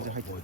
風入ってる。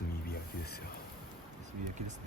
炭火焼きですよ。炭火焼きですね。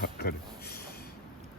わかる。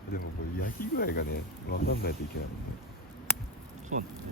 でもこれ焼き具合がね分かんないといけないもんね。そうなんだよね。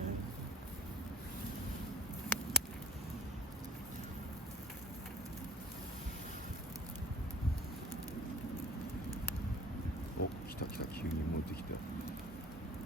お、来た来た、急に戻ってきた。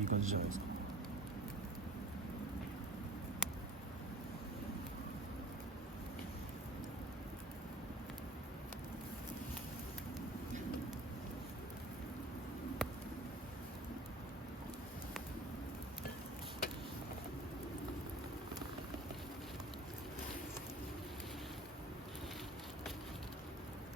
いい感じじゃないですか。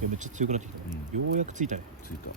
いやめっちゃ強くなってきたね、ようやくついたね。ついた。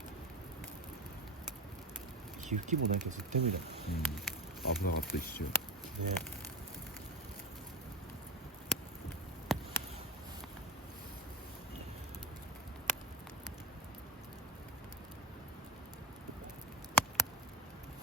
火吹きもないけど絶対無理だ危なかった一瞬。ね。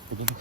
子供だけ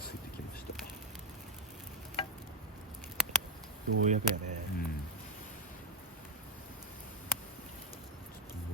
ついてきました。ようやくやね。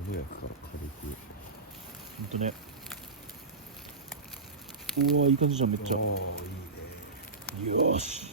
物焼くから軽く。ほんとね。うわいい感じじゃんめっちゃ。ああ、いいね。よし。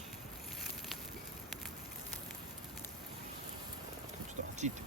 ちょっとあっち行って。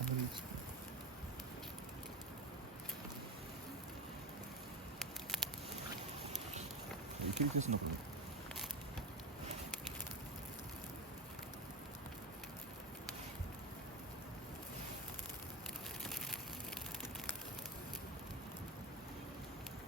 あんまりいいですか。いける気がするなこれ。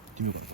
行ってみようかな。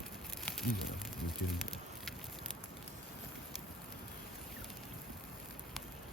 いいんじゃない？いけるんじゃない？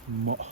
うまっ。あ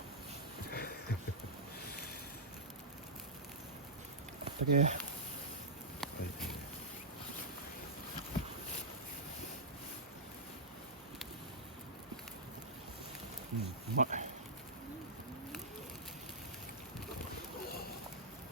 ったけー。うまい。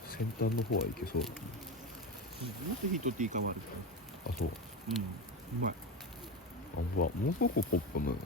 先端の方はいけそう。もっと火取っていいかもある。あ、そう。うまい。あ、ほら、もうすぐポップなのよ。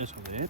よしこれね。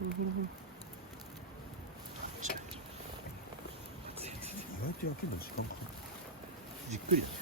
意外と焼けるの時間かかる。じっくりだね。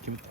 決めた。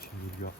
煙が。